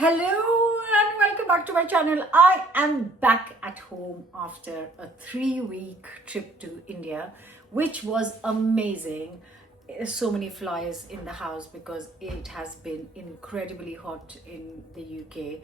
Hello and welcome back to my channel. I am back at home after a 3-week trip to India, which was amazing. So many flies in the house because it has been incredibly hot in the UK.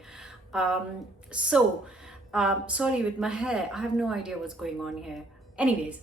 Sorry with my hair. I have no idea what's going on here. Anyways,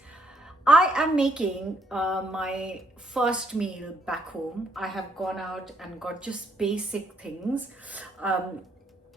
I am making my first meal back home. I have gone out and got just basic things.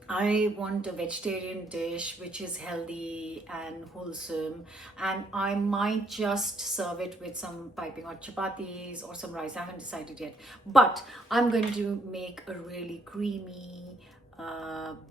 I want a vegetarian dish which is healthy and wholesome, and I might just serve it with some piping hot chapatis or some rice. I haven't decided yet, but I'm going to make a really creamy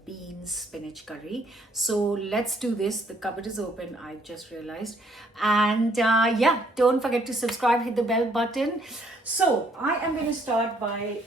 beans spinach curry. So let's do this. The cupboard is open, I just realized, and yeah, don't forget to subscribe, hit the bell button. So I am going to start by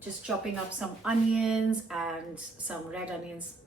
just chopping up some onions and some red onions.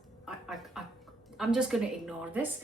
I'm just going to ignore this.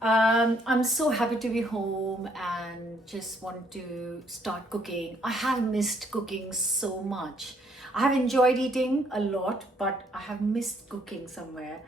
I'm so happy to be home and just want to start cooking. I have missed cooking so much. I have enjoyed eating a lot, but I have missed cooking somewhere.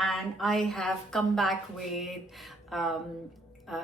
And I have come back with,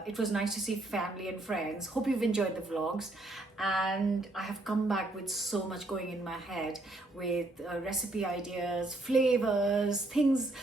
it was nice to see family and friends. Hope you've enjoyed the vlogs. And I have come back with so much going in my head with recipe ideas, flavors, things.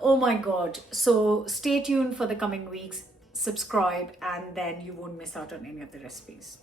Oh my God. So stay tuned for the coming weeks. Subscribe and then you won't miss out on any of the recipes.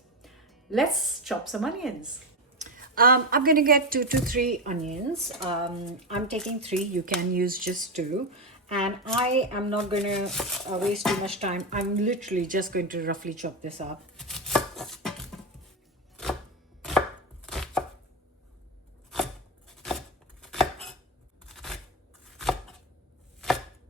Let's chop some onions. I'm going to get 2 to 3 onions. I'm taking 3. You can use just 2. And I am not going to waste too much time. I'm literally just going to roughly chop this up.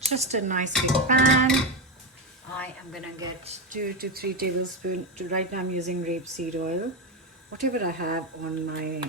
Just a nice big pan. I am gonna get 2 to 3 tablespoons. Right now I'm using rapeseed oil, whatever I have on my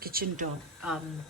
kitchen top. I'm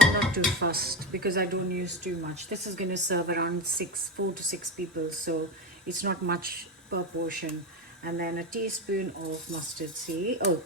not too fussed because I don't use too much. This is gonna serve around 4 to 6 people, so it's not much per portion. And then a teaspoon of mustard seed. Oh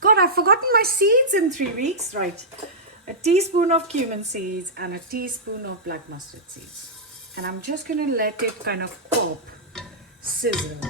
God, I've forgotten my seeds in 3 weeks. Right. A teaspoon of cumin seeds and a teaspoon of black mustard seeds. And I'm just going to let it kind of pop, sizzle.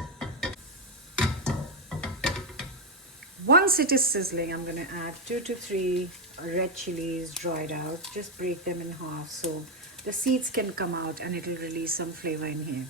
Once it is sizzling, I'm going to add 2 to 3 red chilies dried out. Just break them in half so the seeds can come out and it will release some flavor in here.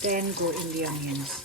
Then go in the onions.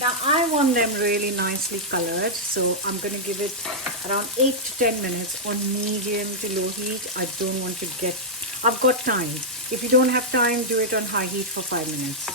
Now I want them really nicely colored, so I'm going to give it around 8 to 10 minutes on medium to low heat. I don't want to get, I've got time. If you don't have time, do it on high heat for 5 minutes.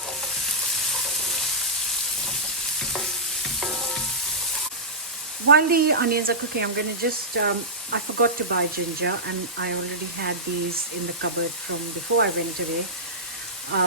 While the onions are cooking, I'm going to just, I forgot to buy ginger and I already had these in the cupboard from before I went away.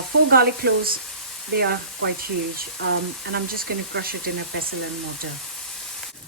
4 garlic cloves. They are quite huge, and I'm just going to crush it in a pestle and mortar.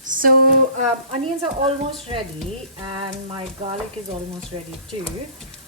So onions are almost ready and my garlic is almost ready too.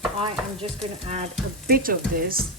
I am just going to add a bit of this,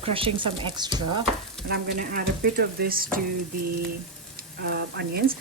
crushing some extra, and I'm going to add a bit of this to the onions.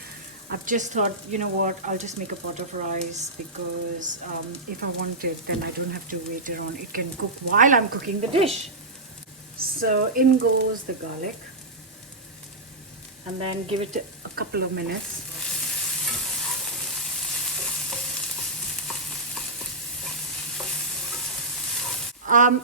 I've just thought, you know what, I'll just make a pot of rice because if I want it, then I don't have to wait around. It can cook while I'm cooking the dish. So in goes the garlic and then give it a couple of minutes.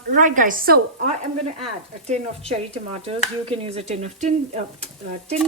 Right guys, so I am going to add a tin of cherry tomatoes. You can use a tin of tin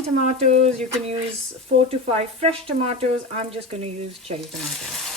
tomatoes. You can use 4 to 5 fresh tomatoes. I'm just going to use cherry tomatoes.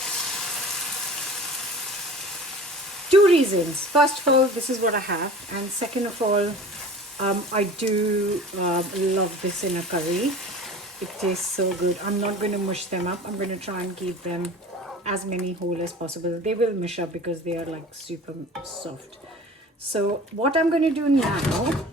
2 reasons. First of all, this is what I have, and second of all, I do love this in a curry. It tastes so good. I'm not going to mush them up. I'm going to try and keep them as many whole as possible. They will mush up because they are like super soft. So what I'm going to do now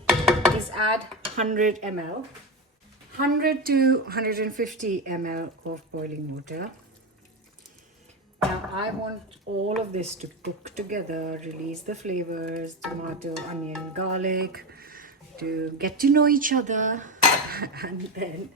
is add 100 ml, 100 to 150 ml of boiling water. Now I want all of this to cook together, release the flavors, tomato, onion, garlic, to get to know each other. And then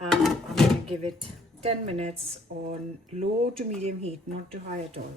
I'm going to give it 10 minutes on low to medium heat, not too high at all.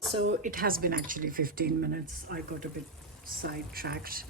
So it has been actually 15 minutes. I got a bit sidetracked.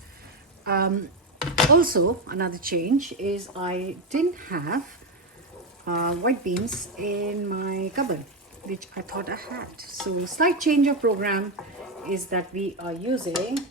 Also, another change is I didn't have white beans in my cupboard, which I thought I had. So slight change of program is that we are using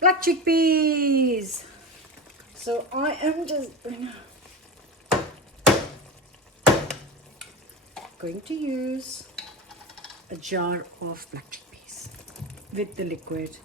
black chickpeas. So I am just going to use a jar of black chickpeas with the liquid.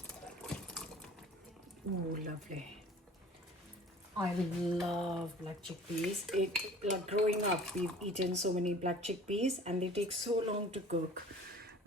Oh, lovely. I love black chickpeas. Like growing up, we've eaten so many black chickpeas and they take so long to cook,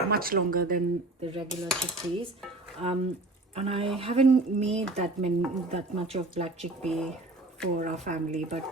much longer than the regular chickpeas. And I haven't made that much of black chickpea for our family, but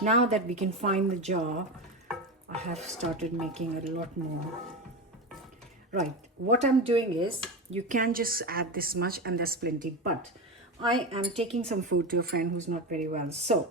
now that we can find the jar, I have started making a lot more. Right, what I'm doing is, you can just add this much and there's plenty, but I am taking some food to a friend who's not very well. So,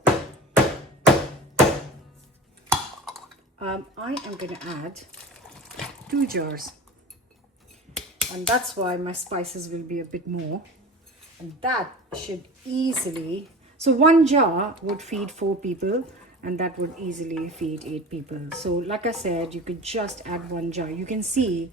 I am going to add 2 jars. And that's why my spices will be a bit more. And that should easily... So 1 jar would feed 4 people. And that would easily feed 8 people. So like I said, you could just add 1 jar. You can see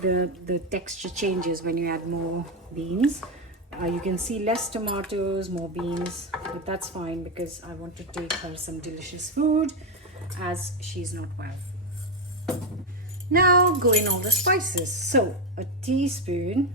the texture changes when you add more beans. You can see less tomatoes, more beans, but that's fine because I want to take her some delicious food as she's not well. Now go in all the spices. So a teaspoon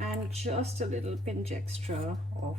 and just a little pinch extra of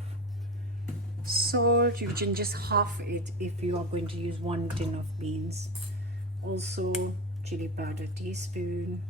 salt. You can just half it if you are going to use 1 tin of beans. Also chili powder teaspoon.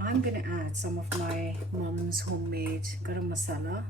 I'm going to add some of my mom's homemade garam masala.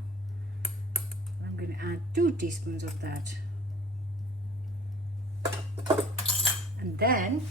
I'm going to add 2 teaspoons of that. And then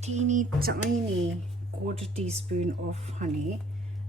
teeny tiny 1/4 teaspoon of honey.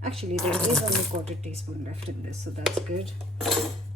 Actually, there is only 1/4 teaspoon left in this, so that's good.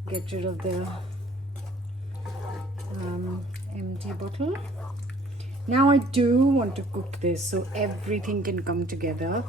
Get rid of the empty bottle. Now I do want to cook this so everything can come together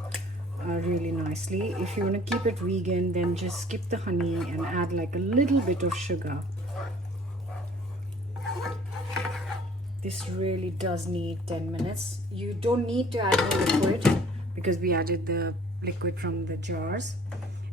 really nicely. If you want to keep it vegan, then just skip the honey and add like a little bit of sugar. This really does need 10 minutes. You don't need to add more liquid because we added the liquid from the jars.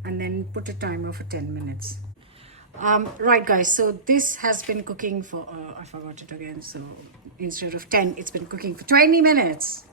And then put a timer for 10 minutes. Right guys, so this has been cooking for, I forgot it again, so instead of 10, it's been cooking for 20 minutes.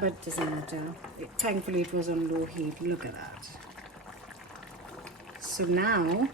But doesn't matter. Thankfully it was on low heat, look at that. So now,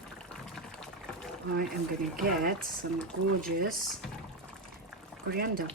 I am going to get some gorgeous coriander.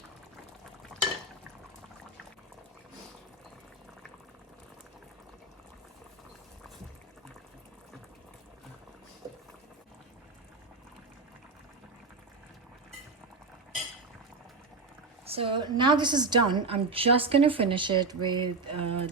So now this is done. I'm just going to finish it with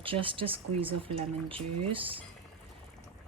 just a squeeze of lemon juice.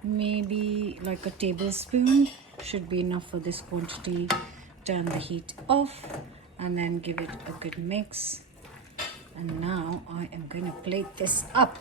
Maybe like a tablespoon should be enough for this quantity. Turn the heat off and then give it a good mix. And now I am going to plate this up.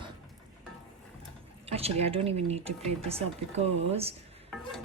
Actually, I don't even need to plate this up because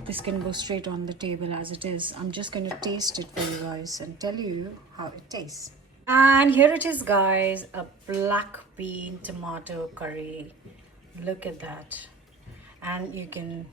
this can go straight on the table as it is. I'm just going to taste it for you guys and tell you how it tastes. And here it is guys, a black bean tomato curry. Look at that. And you can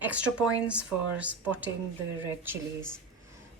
extra points for spotting the red chilies.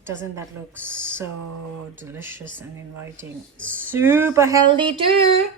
Doesn't that look so delicious and inviting? Super healthy too.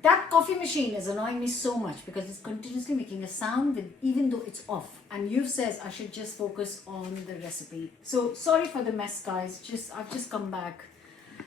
That coffee machine is annoying me so much because it's continuously making a sound even though it's off. And you says I should just focus on the recipe. So sorry for the mess guys, I've just come back.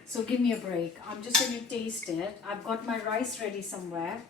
So give me a break. I'm just going to taste it. I've got my rice ready somewhere.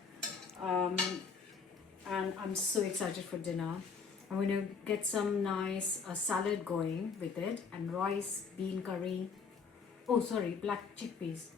And I'm so excited for dinner. I'm going to get some nice salad going with it, and rice, bean curry. Oh, sorry, black chickpeas.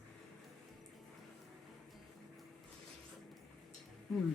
Oh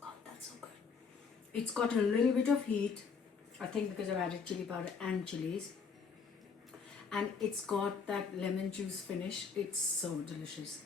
God, that's so good. It's got a little bit of heat, I think because I've added chili powder and chilies. And it's got that lemon juice finish. It's so delicious.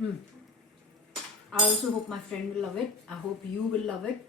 I also hope my friend will love it. I hope you will love it.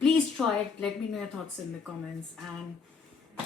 Please try it. Let me know your thoughts in the comments. And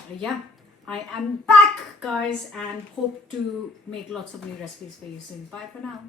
yeah, I am back, guys, and hope to make lots of new recipes for you soon. Bye for now.